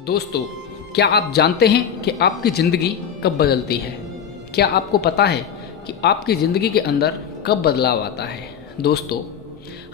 दोस्तों, क्या आप जानते हैं कि आपकी ज़िंदगी कब बदलती है? क्या आपको पता है कि आपकी ज़िंदगी के अंदर कब बदलाव आता है? दोस्तों,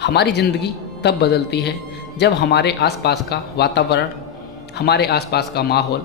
हमारी ज़िंदगी तब बदलती है जब हमारे आसपास का वातावरण, हमारे आसपास का माहौल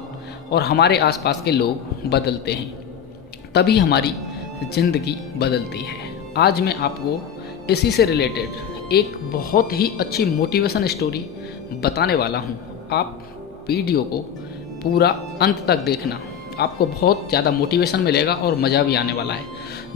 और हमारे आसपास के लोग बदलते हैं, तभी हमारी ज़िंदगी बदलती है। आज मैं आपको इसी से रिलेटेड एक बहुत ही अच्छी मोटिवेशन स्टोरी बताने वाला हूँ। आप वीडियो को पूरा अंत तक देखना, आपको बहुत ज़्यादा मोटिवेशन मिलेगा और मज़ा भी आने वाला है।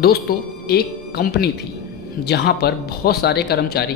दोस्तों, एक कंपनी थी जहाँ पर बहुत सारे कर्मचारी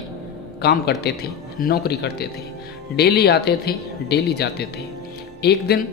काम करते थे, नौकरी करते थे, डेली आते थे, डेली जाते थे। एक दिन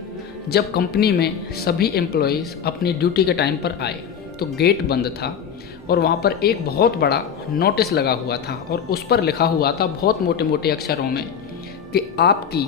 जब कंपनी में सभी एम्प्लॉयज़ अपनी ड्यूटी के टाइम पर आए तो गेट बंद था और वहाँ पर एक बहुत बड़ा नोटिस लगा हुआ था और उस पर लिखा हुआ था बहुत मोटे मोटे अक्षरों में कि आपकी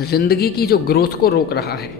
ज़िंदगी की जो ग्रोथ को रोक रहा है,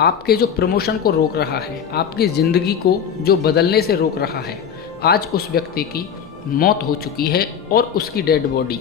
आपके जो प्रमोशन को रोक रहा है, आपकी ज़िंदगी को जो बदलने से रोक रहा है, आज उस व्यक्ति की मौत हो चुकी है और उसकी डेड बॉडी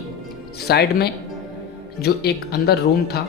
साइड में जो एक अंदर रूम था,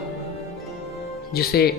जिसे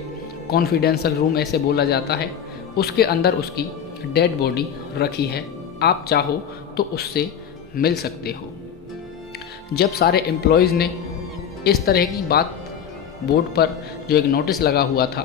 कॉन्फिडेंशियल रूम ऐसे बोला जाता है, उसके अंदर उसकी डेड बॉडी रखी है। आप चाहो तो उससे मिल सकते हो। जब सारे एम्प्लॉयज़ ने इस तरह की बात बोर्ड पर जो एक नोटिस लगा हुआ था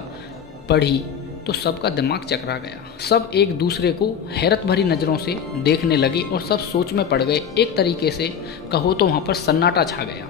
पढ़ी तो सबका दिमाग चकरा गया। सब एक दूसरे को हैरत भरी नज़रों से देखने लगे और सब सोच में पड़ गए। एक तरीके से कहो तो वहाँ पर सन्नाटा छा गया।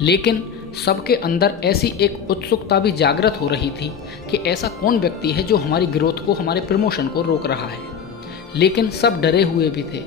लेकिन सबके अंदर ऐसी एक उत्सुकता भी जागृत हो रही थी कि ऐसा कौन व्यक्ति है जो हमारी ग्रोथ को, हमारे प्रमोशन को रोक रहा है। लेकिन सब डरे हुए भी थे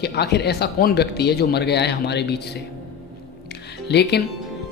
कि आखिर ऐसा कौन व्यक्ति है जो मर गया है हमारे बीच से। लेकिन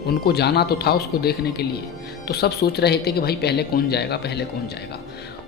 उनको जाना तो था उसको देखने के लिए, तो सब सोच रहे थे कि भाई पहले कौन जाएगा, पहले कौन जाएगा।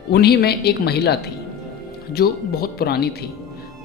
उन्हीं में एक महिला थी जो बहुत पुरानी थी।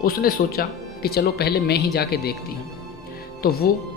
उसने सोचा कि चलो पहले मैं ही जाके देखती हूँ। तो वो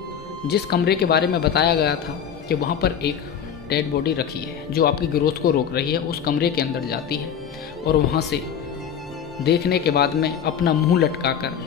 जिस कमरे के बारे में बताया गया था कि वहाँ पर एक डेड बॉडी रखी है जो आपकी ग्रोथ को रोक रही है, उस कमरे के अंदर जाती है और वहाँ से देखने के बाद में अपना मुँह लटकाकर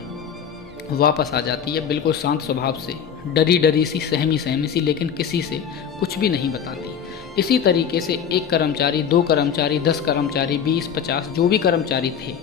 वापस आ जाती है, बिल्कुल शांत स्वभाव से, डरी डरी सी, सहमी सहमी सी, लेकिन किसी से कुछ भी नहीं बताती। इसी तरीके से एक कर्मचारी, 2 कर्मचारी, 10 कर्मचारी, 20, 50 जो भी कर्मचारी थे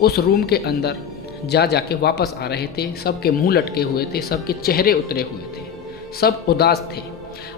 उस रूम के अंदर जाके वापस आ रहे थे। सबके मुंह लटके हुए थे, सबके चेहरे उतरे हुए थे, सब उदास थे।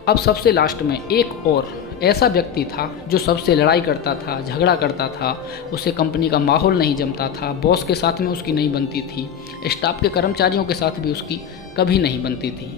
अब सबसे लास्ट में एक और ऐसा व्यक्ति था जो सबसे लड़ाई करता था, झगड़ा करता था, उससे कंपनी का माहौल नहीं जमता था, बॉस के साथ में उसकी नहीं बनती थी, स्टाफ के कर्मचारियों के साथ भी उसकी कभी नहीं बनती थी।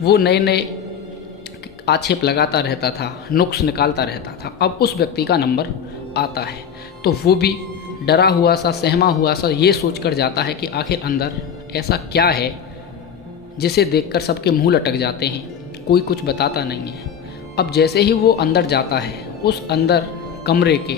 वो नए नए आक्षेप लगाता रहता था, नुक्स निकालता रहता था। अब उस व्यक्ति का नंबर आता है तो वो भी डरा हुआ सा, सहमा हुआ सा ये सोचकर जाता है कि आखिर अंदर ऐसा क्या है जिसे देखकर सबके मुंह लटक जाते हैं, कोई कुछ बताता नहीं है। अब जैसे ही वो अंदर जाता है, उस अंदर कमरे के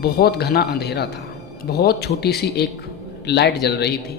बहुत घना अंधेरा था, बहुत छोटी सी एक लाइट जल रही थी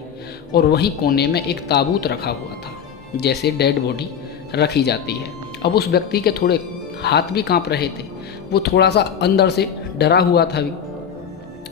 और वहीं कोने में एक ताबूत रखा हुआ था, जैसे डेड बॉडी रखी जाती है। अब उस व्यक्ति के थोड़े हाथ भी कांप रहे थे, वो थोड़ा सा अंदर से डरा हुआ था भी,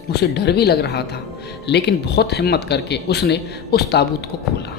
उसे डर भी लग रहा था, लेकिन बहुत हिम्मत करके उसने उस ताबूत को खोला।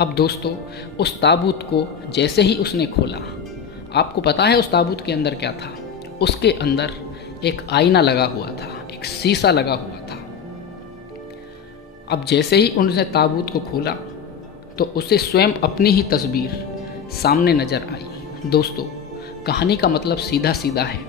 अब दोस्तों, उस ताबूत को जैसे ही उसने खोला, आपको पता है उस ताबूत के अंदर क्या था? उसके अंदर एक आईना लगा हुआ था, एक शीशा लगा हुआ था। अब जैसे ही उन्होंने ताबूत को खोला तो उसे स्वयं अपनी ही तस्वीर सामने नज़र आई। दोस्तों, कहानी का मतलब सीधा सीधा है,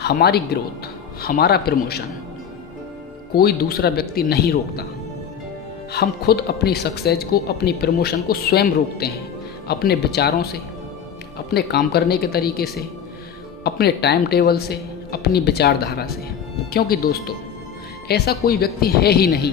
हमारी ग्रोथ, हमारा प्रमोशन कोई दूसरा व्यक्ति नहीं रोकता। हम खुद अपनी सक्सेस को, अपनी प्रमोशन को स्वयं रोकते हैं, अपने विचारों से, अपने काम करने के तरीके से, अपने टाइम टेबल से, अपनी विचारधारा से। क्योंकि दोस्तों, ऐसा कोई व्यक्ति है ही नहीं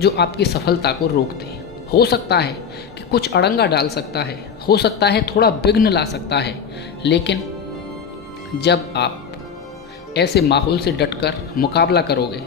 जो आपकी सफलता को रोक दे। हो सकता है कि कुछ अड़ंगा डाल सकता है, हो सकता है थोड़ा विघ्न ला सकता है, लेकिन जब आप ऐसे माहौल से डटकर मुकाबला करोगे,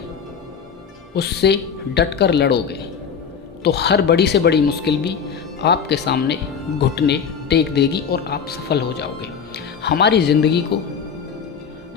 उससे डटकर लड़ोगे, तो हर बड़ी से बड़ी मुश्किल भी आपके सामने घुटने टेक देगी और आप सफल हो जाओगे। हमारी ज़िंदगी को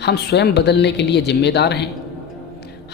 हम स्वयं बदलने के लिए जिम्मेदार हैं।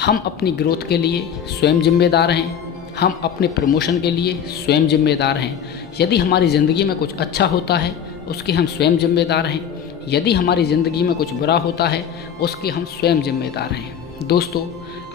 हम अपनी ग्रोथ के लिए स्वयं जिम्मेदार हैं। हम अपने प्रमोशन के लिए स्वयं जिम्मेदार हैं। यदि हमारी ज़िंदगी में कुछ अच्छा होता है उसके हम स्वयं जिम्मेदार हैं। यदि हमारी ज़िंदगी में कुछ बुरा होता है उसके हम स्वयं जिम्मेदार हैं। दोस्तों,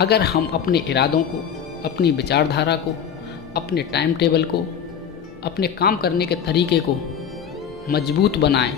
अगर हम अपने इरादों को, अपनी विचारधारा को, अपने टाइम टेबल को, अपने काम करने के तरीके को मजबूत बनाएं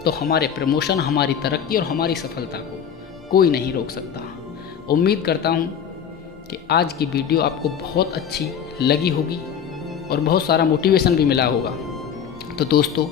तो हमारे प्रमोशन, हमारी तरक्की और हमारी सफलता को कोई नहीं रोक सकता। उम्मीद करता हूँ कि आज की वीडियो आपको बहुत अच्छी लगी होगी और बहुत सारा मोटिवेशन भी मिला होगा। तो दोस्तों,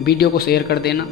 वीडियो को शेयर कर देना,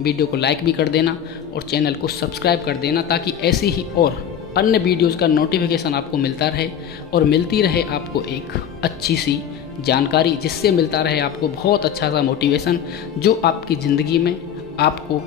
वीडियो को लाइक भी कर देना और चैनल को सब्सक्राइब कर देना, ताकि ऐसी ही और अन्य वीडियोज़ का नोटिफिकेशन आपको मिलता रहे और मिलती रहे आपको एक अच्छी सी जानकारी, जिससे मिलता रहे आपको बहुत अच्छा सा मोटिवेशन, जो आपकी ज़िंदगी में आपको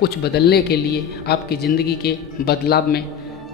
कुछ बदलने के लिए, आपकी ज़िंदगी के बदलाव में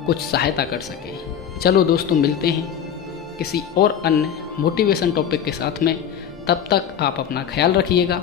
कुछ सहायता कर सके। चलो दोस्तों, मिलते हैं किसी और अन्य मोटिवेशन टॉपिक के साथ में। तब तक आप अपना ख्याल रखिएगा,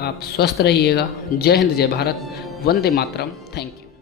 आप स्वस्थ रहिएगा। जय हिंद, जय भारत, वंदे मातरम। Thank you.